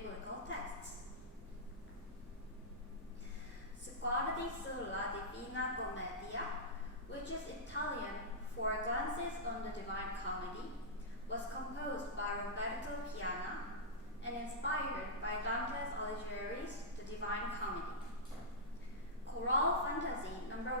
biblical texts. Sguardi Sulla, Divina, Commedia, which is Italian for Glances on the Divine Comedy, was composed by Roberto Piana and inspired by Dante's Alighieri's The Divine Comedy. Chorale Fantasy No. 1,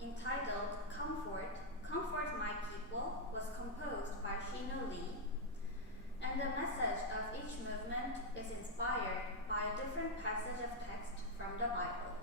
entitled Comfort, Comfort My People, was composed by Shinuh, and the message of each movement is inspired by a different passage of text from the Bible.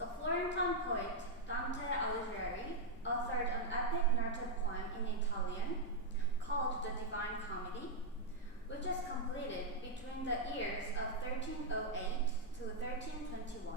The Florentine poet Dante Alighieri authored an epic narrative poem in Italian called The Divine Comedy, which is completed between the years of 1308 to 1321.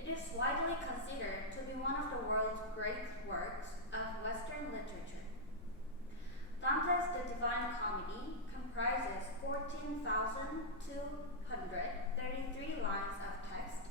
It is widely considered to be one of the world's great works of Western literature. Dante's The Divine Comedy comprises 14,233 lines of text,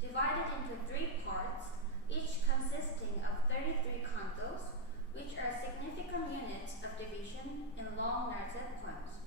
divided into 3 parts, each consisting of 33 cantos, which are significant units of division in long narrative poems.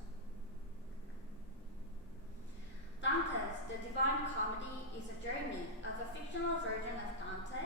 Dante's The Divine Comedy is a journey of a fictional version of Dante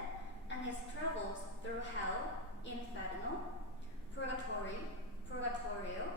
and his travels through hell, Inferno, purgatory, Purgatorio,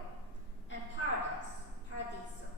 and paradise, Paradiso.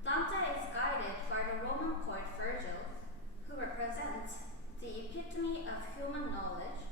Dante is guided by the Roman poet Virgil, who represents the epitome of human knowledge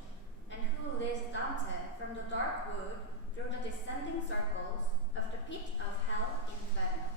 and who leads Dante from the dark wood through the descending circles of the pit of hell, Inferno.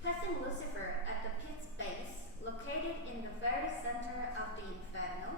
Passing Lucifer at the pit's base, located in the very center of the Inferno,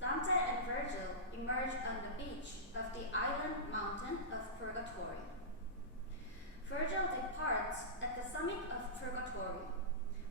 Dante and Virgil emerge on the beach of the island mountain of Purgatory. Virgil departs at the summit of Purgatory,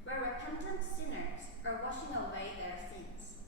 where repentant sinners are washing away their sins.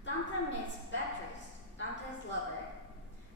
Dante meets Beatrice, Dante's lover,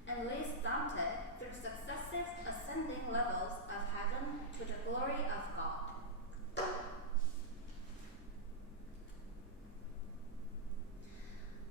and leads Dante through successive ascending levels of heaven to the glory of God.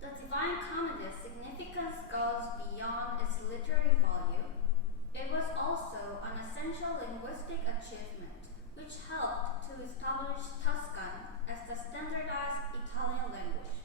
The Divine Comedy's significance goes beyond its literary value. It was also an essential linguistic achievement, which helped to establish Tuscan as the standardized Italian language.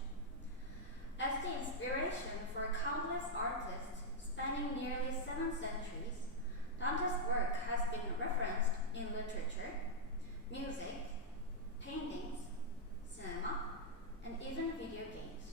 As the inspiration for countless artists spanning nearly 7 centuries, Dante's work has been referenced in literature, music, paintings, cinema, and even video games.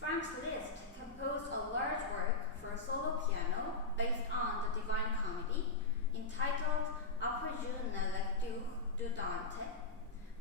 Franz Liszt composed a large work for solo piano based on The Divine Comedy, entitled Après une lecture de Dante,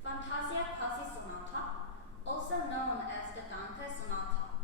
Fantasia Quasi Sonata, also known as the Dante Sonata.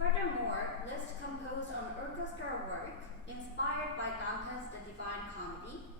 Furthermore, Liszt composed an orchestral work inspired by Dante's The Divine Comedy,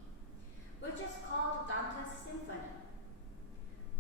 which is called Dante's Symphony.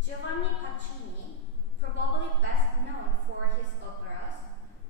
Giovanni Pacini, probably best known for his operas,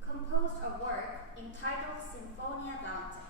composed a work entitled Sinfonia Dante.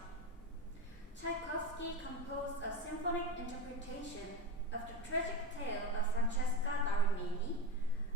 Tchaikovsky composed a symphonic interpretation of the tragic tale of Francesca da Rimini,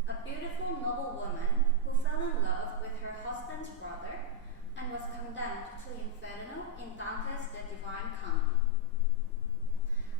a beautiful noblewoman who fell in love with her husband's brother and was condemned to Inferno in Dante's The Divine Comedy.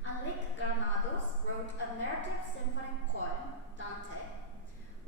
Enrique Granados wrote a narrative symphonic poem, Dante,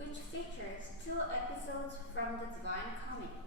which features 2 episodes from The Divine Comedy.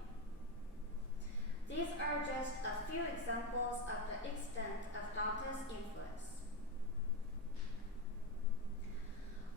These are just a few examples of the extent of Dante's influence.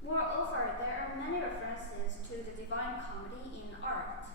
Moreover, there are many references to The Divine Comedy in art.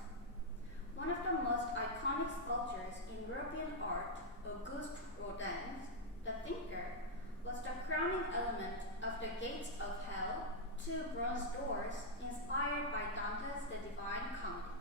One of the most iconic sculptures in European art, Auguste Rodin's The Thinker, was the crowning element of the Gates of Hell, 2 bronze doors inspired by Dante's The Divine Comedy.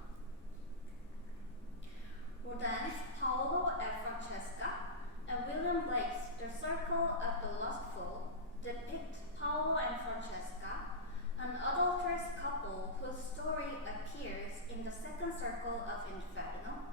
Rodin's Paolo e Francesca and William Blake's The Circle of the Lustful depict Paolo and Francesca, an adulterous couple whose story appears in the second circle of Inferno,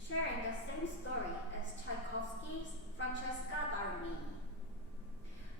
sharing the same story as Tchaikovsky's Francesca da Rimini.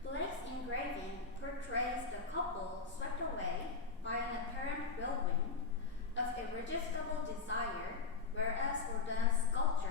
Blake's engraving portrays the couple swept away by an apparent whirlwind of irresistible desire, whereas Rodin's sculpture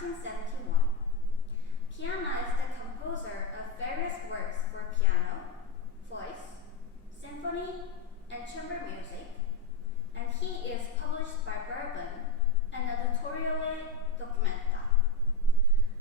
1971. Piana is the composer of various works for piano, voice, symphony, and chamber music, and he is published by Bourbon and Editoriale Documenta.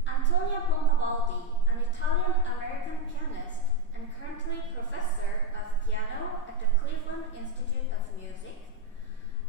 Antonio Bonfabaldi, an Italian-American pianist and currently professor of piano at the Cleveland Institute of Music,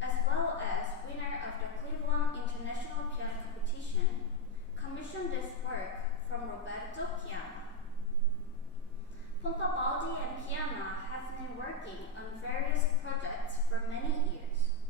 as well as winner of the Cleveland International Piano Competition, commissioned this work from Roberto Piana. Bonfabaldi and Piana have been working on various projects for many years.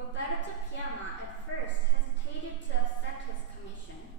Roberto Piana at first hesitated to accept his commission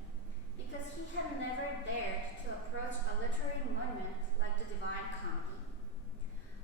because he had never dared to approach a literary monument like the Divine Comedy.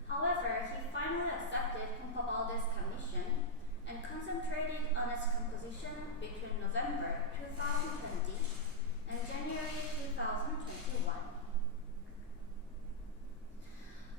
However, he finally accepted Bonfabaldi's commission and concentrated on its composition between November 2020 and January 2021.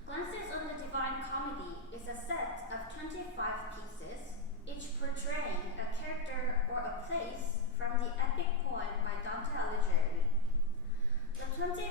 Glances on the Divine Comedy is a set of 25 pieces, each portraying a character or a place from the epic poem by Dante Alighieri. The 25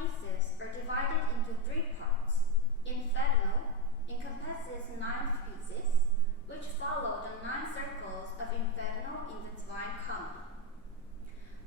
pieces are divided into 3 parts. Inferno encompasses 9 pieces, which follow the 9 circles of Inferno in the Divine Comedy.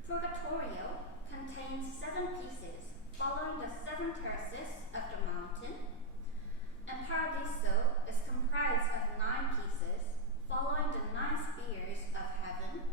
Purgatorio contains 7 pieces, following the 7 terraces of the mountain, and Paradiso is comprised of 9 pieces, following the 9 spheres of heaven,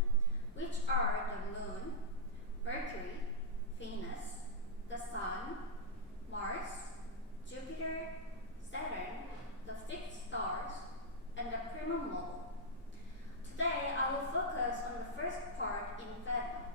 which are the moon, Mercury, Venus, the sun, Mars, Jupiter, Saturn, the fixed stars, and the primum mobile. Today, I will focus on the first part, Inferno.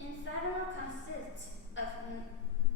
Inferno consists of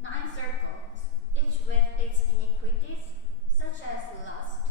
9 circles, each with its iniquities, such as lust,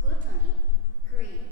gluttony, greed,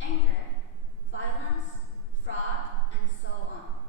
anger, violence, fraud, and so on.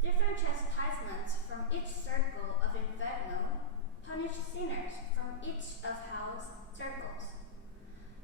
Different chastisements from each circle of Inferno punish sinners from each of hell's circles.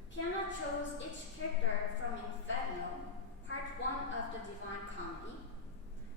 Piana chose each character from Inferno, part 1 of the Divine Comedy,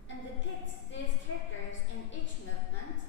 and depicts these characters in each movement,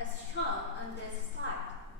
as shown on this slide.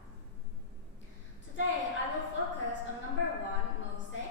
Today, I will focus on number 1, Mose,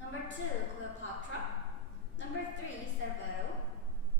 number 2, Cleopatra, number 3, Cerbero,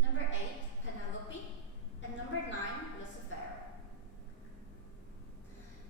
number 8, Penelope, and number 9, Lucifer.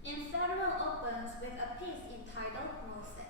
Inferno opens with a piece entitled Mose.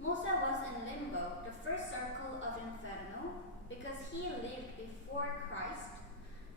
Mose was in limbo, the first circle of Inferno, because he lived before Christ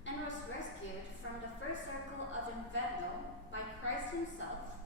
and was rescued from the first circle of Inferno by Christ himself,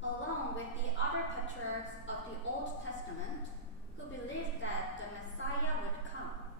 along with the other patriarchs of the Old Testament who believed that the Messiah would come.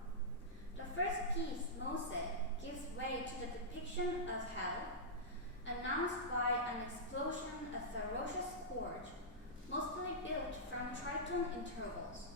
The first piece, Mose, gives way to the depiction of hell, announced by an explosion of ferocious scourge, mostly built from tritone intervals.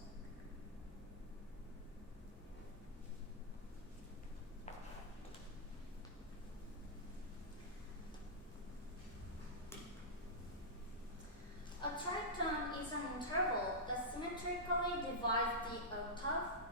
A tritone is an interval that symmetrically divides the octave.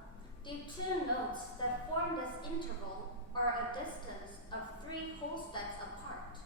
The 2 notes that form this interval are a distance of 3 whole steps apart.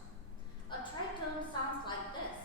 A tritone sounds like this.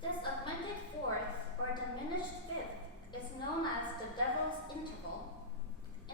This augmented fourth or diminished fifth is known as the devil's interval.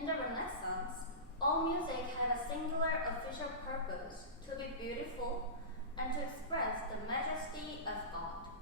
In the Renaissance, all music had a singular official purpose: to be beautiful and to express the majesty of God.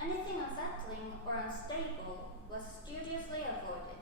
Anything unsettling or unstable was studiously avoided.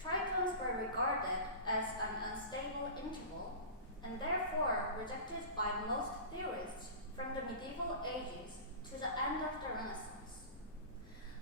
Tritones were regarded as an unstable interval and therefore rejected by most theorists from the medieval ages to the end of the Renaissance.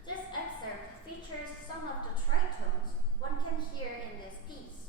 This excerpt features some of the tritones one can hear in this piece.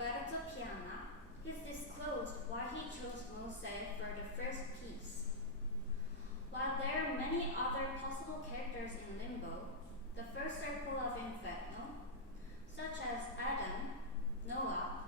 Roberto Piana, it's disclosed why he chose Mose for the first piece. While there are many other possible characters in Limbo, the first circle of Inferno, such as Adam, Noah,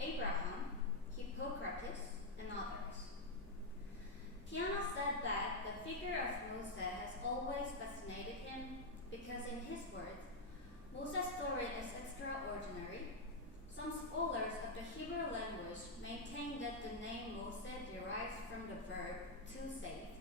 Abraham, Hippocrates, and others. Piana said that the figure of Mose has always fascinated him because, in his words, Mose's story is extraordinary. Some scholars of the Hebrew language maintain that the name Mose derives from the verb to save,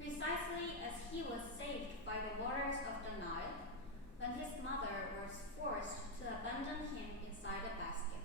precisely as he was saved by the waters of the Nile when his mother was forced to abandon him inside a basket.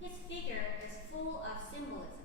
His figure is full of symbolism.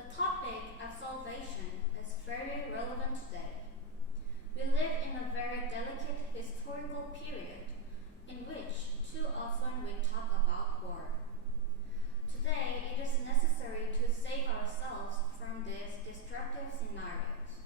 The topic of salvation is very relevant today. We live in a very delicate historical period in which too often we talk about war. Today, it is necessary to save ourselves from these destructive scenarios.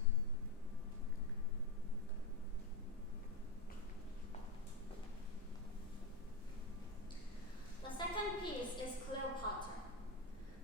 The second piece is Cleopatra.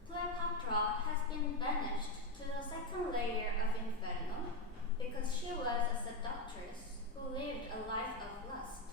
Cleopatra has been banished to the second layer of Inferno because she was a seductress who lived a life of lust.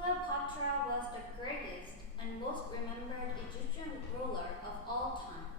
Cleopatra was the greatest and most remembered Egyptian ruler of all time,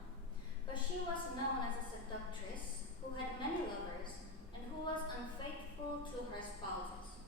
but she was known as a seductress who had many lovers and who was unfaithful to her spouses.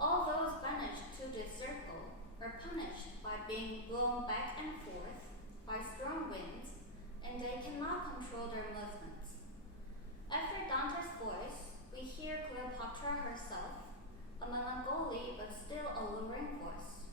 All those banished to this circle are punished by being blown back and forth by strong winds, and they cannot control their movements. After Dante's voice, we hear Cleopatra herself, a melancholy but still alluring voice.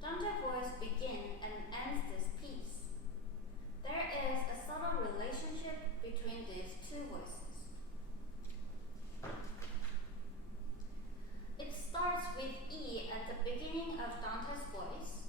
Dante's voice begins and ends this piece. There is a subtle relationship between these two voices. It starts with E at the beginning of Dante's voice,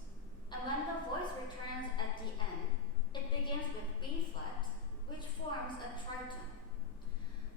and when the voice returns at the end, it begins with B flat, which forms a triton.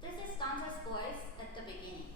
This is Dante's voice at the beginning.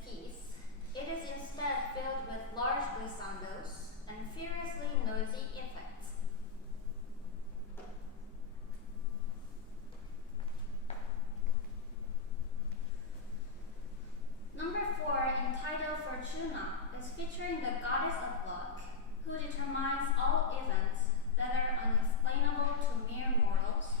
featuring the goddess of luck, who determines all events that are unexplainable to mere mortals.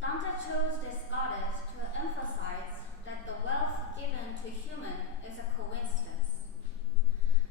Dante chose this goddess to emphasize that the wealth given to human is a coincidence.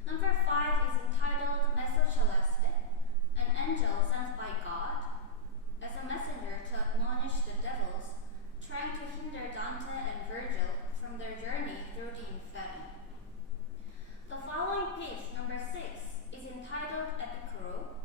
Number 5 is entitled Meso Celeste, an angel sent by God as a messenger to admonish the devils trying to hinder Dante and Virgil from their journey through the Inferno. The following piece, number 6, is entitled Epicuro,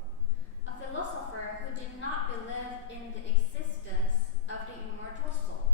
a philosopher who did not believe in the existence of the immortal soul.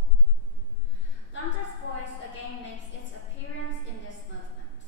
Dante's voice again makes its appearance in this movement.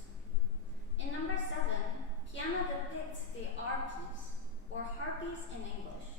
In number 7, Piana depicts the Arpes, or harpies in English,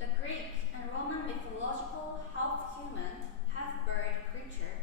the Greek and Roman mythological half-human, half-bird creature,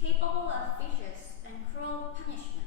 capable of vicious and cruel punishment.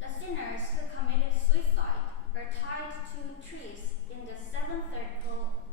The sinners who committed suicide were tied to trees in the seventh circle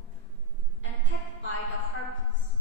and pecked by the harpies.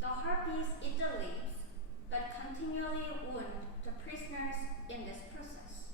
The harpies eat the leaves, but continually wound the prisoners in this process.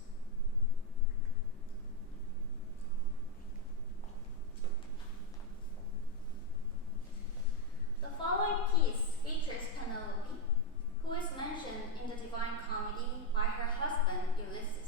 The following piece features Penelope, who is mentioned in the Divine Comedy by her husband Ulysses.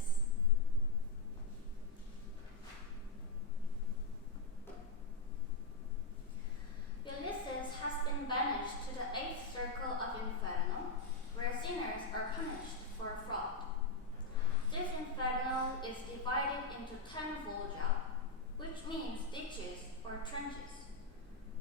Ulysses has been banished to the 8th circle of Inferno, where sinners are punished for fraud. This Inferno is divided into 10 volga, which means ditches or trenches,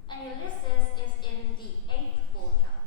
and Ulysses is in the 8th volga.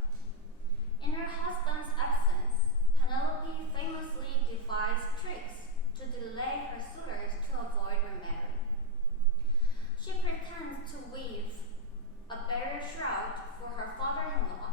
In her husband's absence, Penelope famously devised tricks to delay her suitors to avoid remarrying. She pretends to weave a burial shroud for her father-in-law,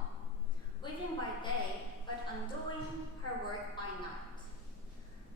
weaving by day but undoing her work by night.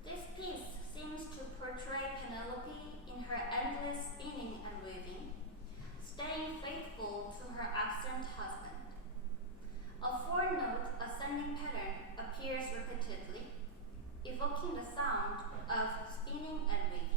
This piece seems to portray Penelope in her endless spinning and weaving, staying faithful to her absent husband. A 4-note ascending pattern appears repeatedly, evoking the sound of spinning and weaving.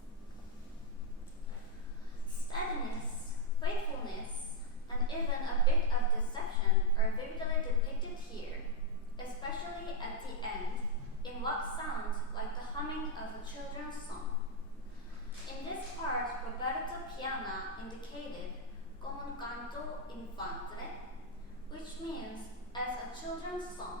Which means as a children's song.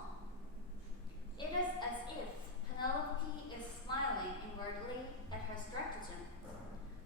It is as if Penelope is smiling inwardly at her stratagem.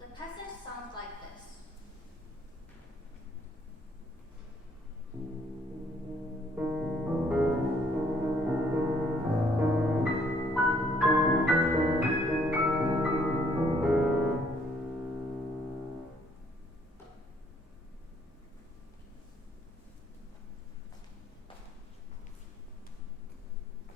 The passage sounds like this.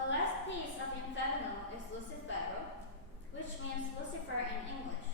The last piece of Inferno is Lucifero, which means Lucifer in English.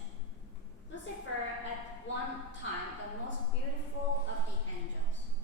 Lucifer at one time the most beautiful of the angels.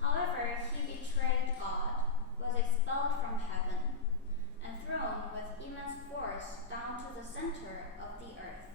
However, he betrayed God, was expelled from heaven, and thrown with immense force down to the center of the earth.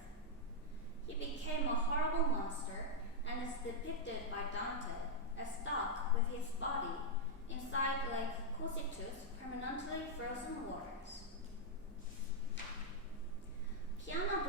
He became a horrible monster and is depicted by Dante as stuck with his body inside Lake Cocytus' permanently frozen waters. Piana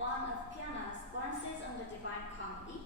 one of Piana's glances on the Divine Comedy,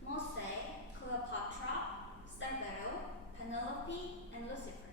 Mose, Cleopatra, Cerbero, Penelope, and Lucifer.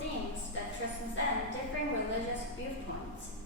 themes that transcend different religious viewpoints.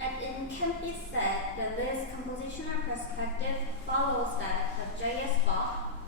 And it can be said that this compositional perspective follows that of J.S. Bach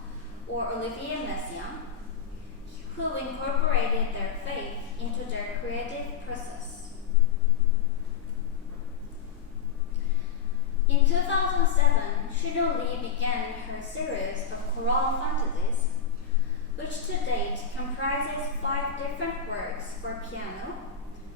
or Olivier Messiaen, who incorporated their faith into their creative process. In 2007, Shinuh began her series of chorale fantasies, which to date comprises 5 different works for piano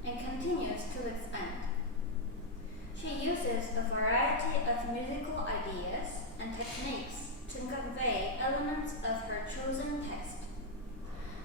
and continues to expand. She uses a variety of musical ideas and techniques to convey elements of her chosen text.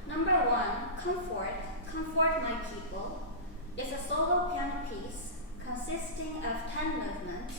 Number 1, Comfort, Comfort My People, is a solo piano piece consisting of 10 movements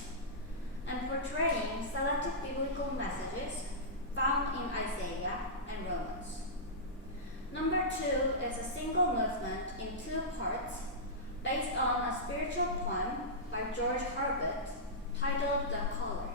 and portraying selected biblical messages found in Isaiah and Romans. Number 2 is a single movement in 2 parts based on a spiritual poem by George Herbert titled The Caller.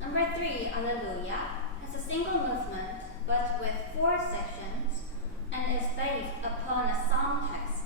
Number 3, Alleluia, has a single movement but with 4 sections and is based upon a psalm text.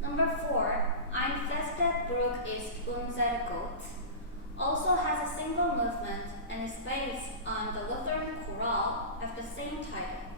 Number 4, Ein festes Bruch ist unser Gott, also has a single movement and is based on the Lutheran chorale of the same title.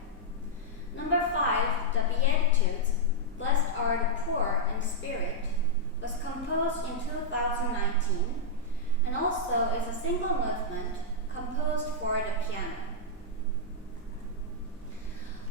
Number 5, the Beatitudes, Blessed are the poor in spirit, was composed in 2019 and also is a single movement composed for the piano.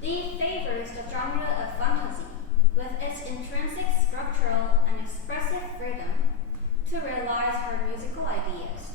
Lee favors the genre of fantasy with its intrinsic structural and expressive freedom to realize her musical ideas.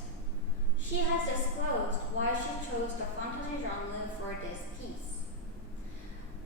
She has disclosed why she chose the fantasy genre for this piece.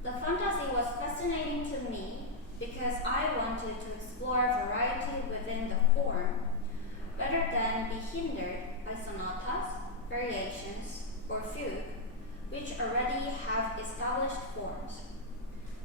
The fantasy was fascinating to me because I wanted to explore variety within the form rather than be hindered by sonatas, variations, or fugue, which already have established forms.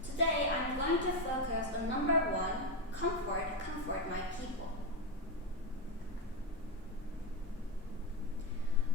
Today I'm going to focus on number 1, Comfort, Comfort My People.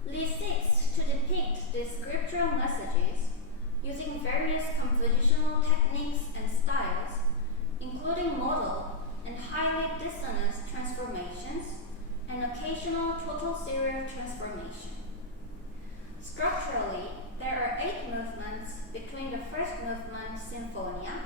Lee seeks to depict these scriptural messages using various compositional techniques and styles, including modal and highly dissonant transformations and occasional total serial transformation. Structurally, there are 8 movements between the first movement, Sinfonia,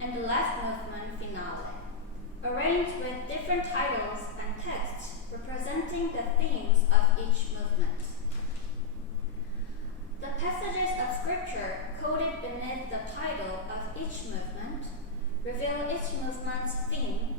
and the last movement, Finale, arranged with different titles and texts representing the themes of each movement. The passages of scripture coded beneath the title of each movement reveal each movement's theme,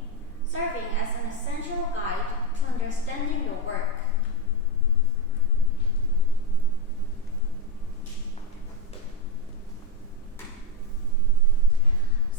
serving as an essential guide to understanding the work.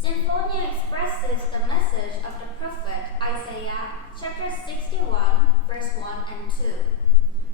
Sinfonia expresses the message of the prophet Isaiah chapter 61, verse 1 and 2,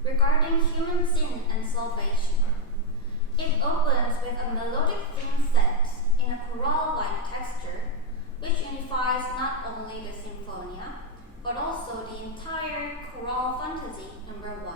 regarding human sin and salvation. It opens with a melodic theme set in a chorale-like texture, which unifies not only the Sinfonia, but also the entire chorale fantasy number 1.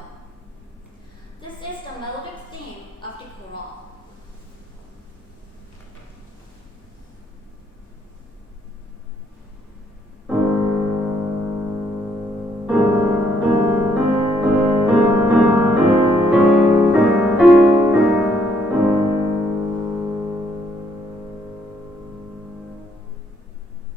This is the melodic theme of the chorale.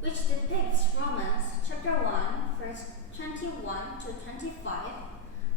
Which depicts Romans chapter 1, verse 21 to 25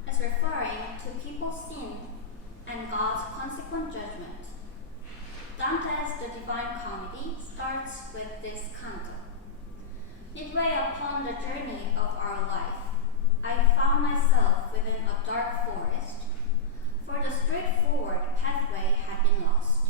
as referring to people's sin and God's consequent judgment. Dante's The Divine Comedy starts with this canto. Midway upon the journey of our life, I found myself within a dark forest, for the straightforward pathway had been lost.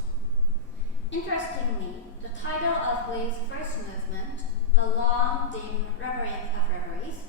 Interestingly, the title of Lee's first movement, the long, dim labyrinth of reveries,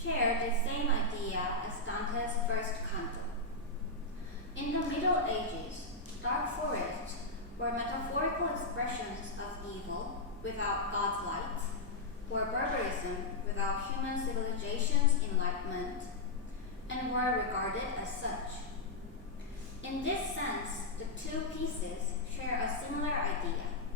shared the same idea as Dante's first canto. In the Middle Ages,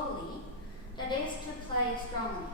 slowly, that is to play strongly.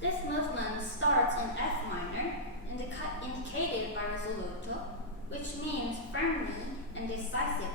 This movement starts in F minor, indicated by risoluto, which means firmly and decisively.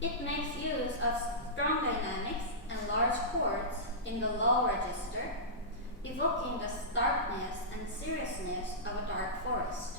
It makes use of strong dynamics and large chords in the low register, evoking the darkness and seriousness of a dark forest.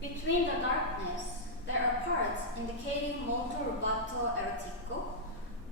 Between the darkness, there are parts indicating molto rubato erotico,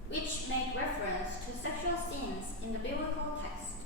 which make reference to sexual scenes in the biblical text.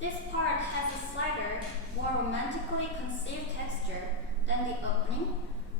This part has a slighter, more romantically conceived texture than the opening,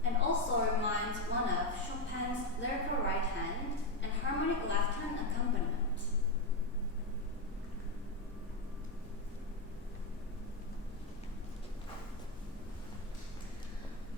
and also reminds one of Chopin's lyrical right hand and harmonic left hand accompaniment.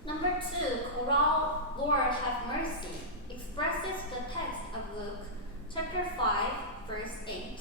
Number 2, Chorale, Lord have mercy, expresses the text of Luke chapter 5, verse 8.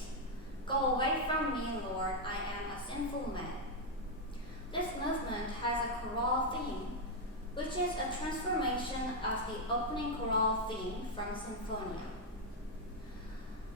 Go away from me, Lord, I am a sinful man. This movement has a chorale theme, which is a transformation of the opening chorale theme from Sinfonia.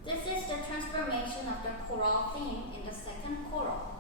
This is the transformation of the chorale theme in the second choral.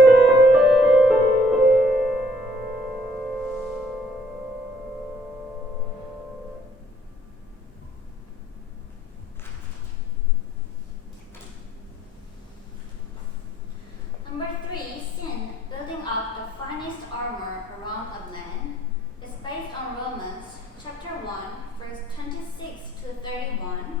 Number 3, Sin, building up the finest armor around a man, is based on Romans chapter 1, verse 26 to 31,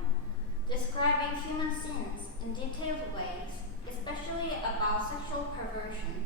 describing human sins in detailed ways, especially about sexual perversion,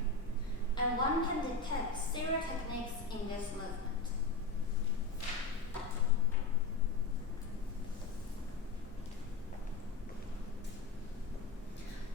and one can detect serial techniques in this movement.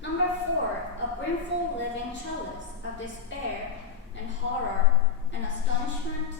Number 4, a brimful living chalice of despair and horror and astonishment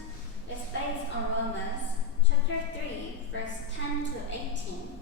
is based on Romans chapter 3, verse 10 to 18.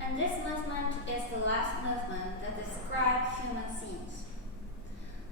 And this movement is the last movement that describes human sins.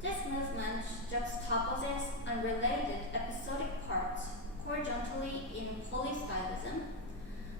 This movement juxtaposes unrelated episodic parts horizontally in polystylism,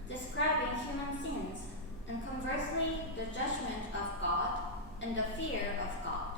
describing human sins, and conversely the judgment of God and the fear of God.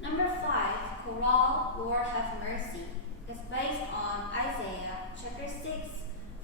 Number 5, Chorale, Lord have mercy, is based on Isaiah chapter 6,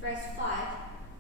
verse 5,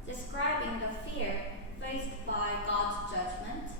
describing the fear faced by God's judgment,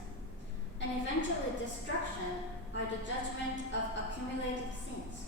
and eventually destruction by the judgment of accumulated sins.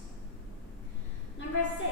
Number 6,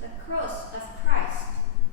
the cross of Christ,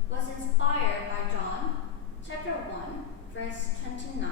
was inspired by John chapter 1, verse 29,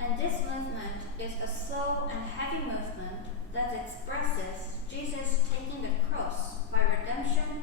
and this movement is a slow and heavy movement that expresses Jesus taking the cross by redemption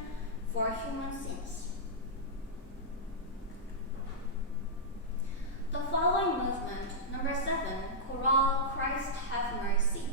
for human sins. The following movement, number 7, Chorale, Christ have mercy,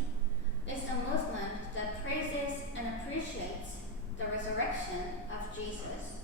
is the movement that praises and appreciates the resurrection of Jesus,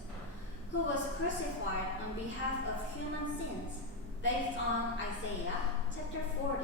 who was crucified on behalf of human sins, based on Isaiah chapter 40,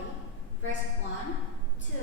verse 1, 2,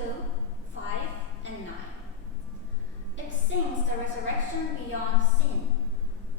5, and 9. It sings the resurrection beyond sin,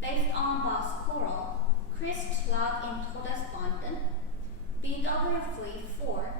based on Bach's choral, Christ lag in Todesbanden, BW 4,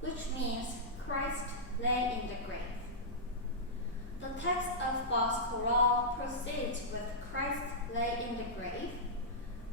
which means Christ lay in the grave. The text of Bach's chorale proceeds with Christ lay in the grave,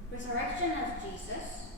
resurrection of Jesus,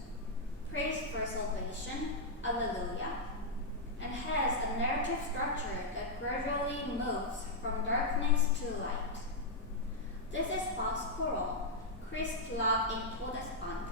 praise for salvation, Alleluia, and has a narrative structure that gradually moves from darkness to light. This is Bach's choral, Christ lag in Todesbanden.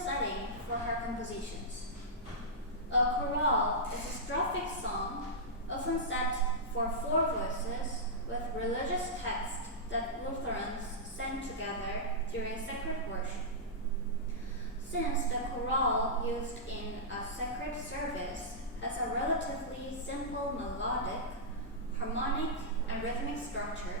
structure,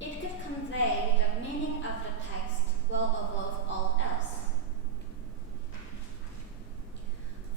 it could convey the meaning of the text well above all else.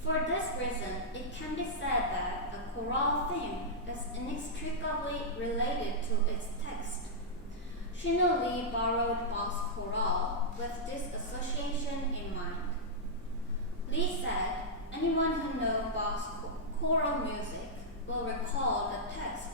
For this reason, it can be said that a chorale theme is inextricably related to its text. Shinuh borrowed Bach's chorale with this association in mind. Lee said, anyone who knows Bach's choral music will recall the text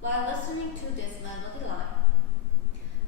while listening to this melody line.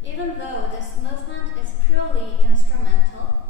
Even though this movement is purely instrumental,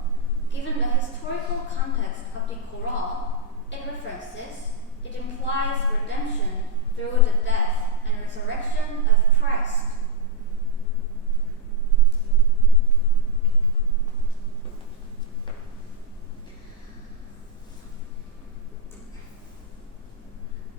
given the historical context of the chorale, it references, it implies redemption through the death and resurrection of Christ.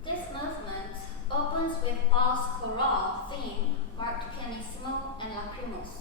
This movement opens with Bach's chorale theme marked pianissimo and lacrimose,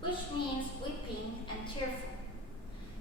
which means weeping and tearful.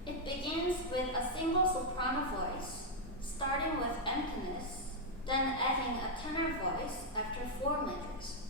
It begins with a single soprano voice, starting with emptiness, then adding a tenor voice after 4 measures.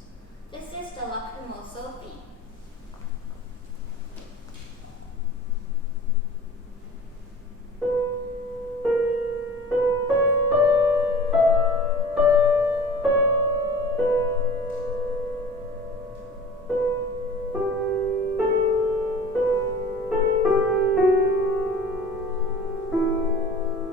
This is the lacrimoso theme.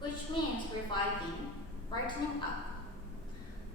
Which means reviving, brightening up.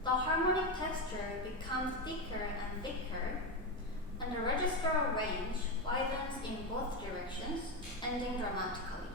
The harmonic texture becomes thicker and thicker, and the registral range widens in both directions, ending dramatically.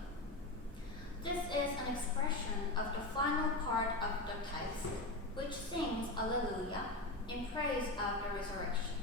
This is an expression of the final part of the text, which sings Alleluia in praise of the resurrection.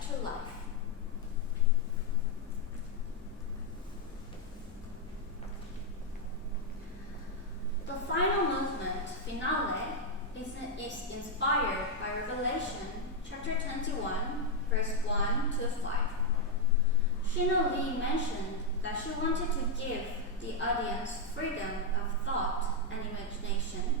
Shinuh mentioned that she wanted to give the audience freedom of thought and imagination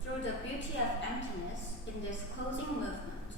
through the beauty of emptiness in this closing movement.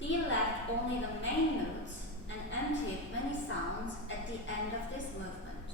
Lee left only the main notes and emptied many sounds at the end of this movement.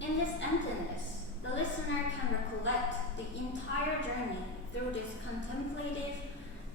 In this emptiness, the listener can recollect the entire journey through this contemplative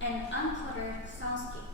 and uncluttered soundscape.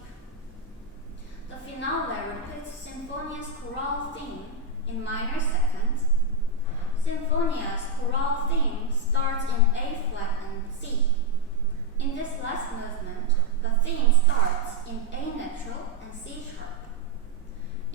The finale repeats Sinfonia's chorale theme in minor seconds. Sinfonia's chorale theme starts in A flat and C. In this last movement, the theme starts in A natural and C sharp.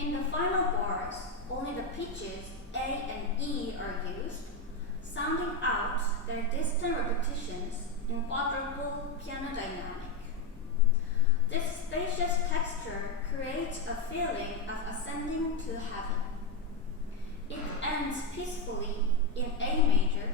In the final bars, only the pitches A and E are used, sounding out their distant repetitions in quadruple piano dynamic. This spacious texture creates a feeling of ascending to heaven. It ends peacefully in A major,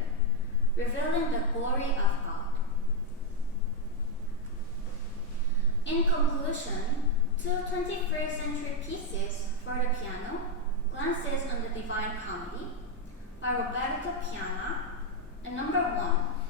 revealing the glory of God. In conclusion, two 21st century pieces for the piano, Glances on the Divine Comedy by Roberto Piana, and number 1,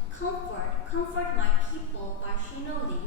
Comfort, Comfort My People by Shinuh,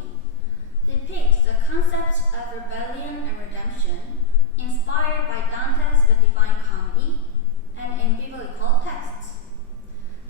depicts the concepts of rebellion and redemption inspired by Dante's The Divine Comedy and in biblical texts.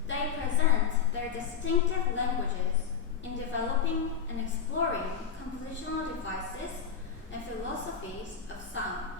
They present their distinctive languages in developing and exploring compositional devices and philosophies of sound.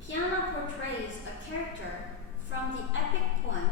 Piana portrays a character from the epic poem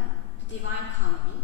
The Divine Comedy,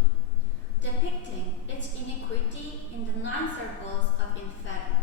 depicting its iniquity in the 9 circles of Inferno.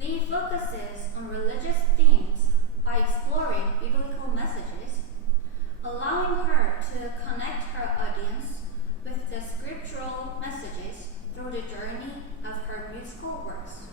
Lee focuses on religious themes by exploring biblical messages, allowing her to connect her audience with the scriptural messages through the journey of her musical works.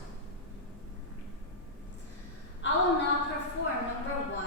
I will now perform number 1,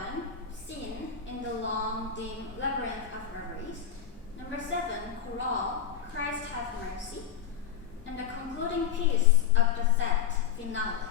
Scene in the Long, Dim Labyrinth of Reveries, number 7, Chorale, Christ Have Mercy, and the concluding piece of the set, Finale.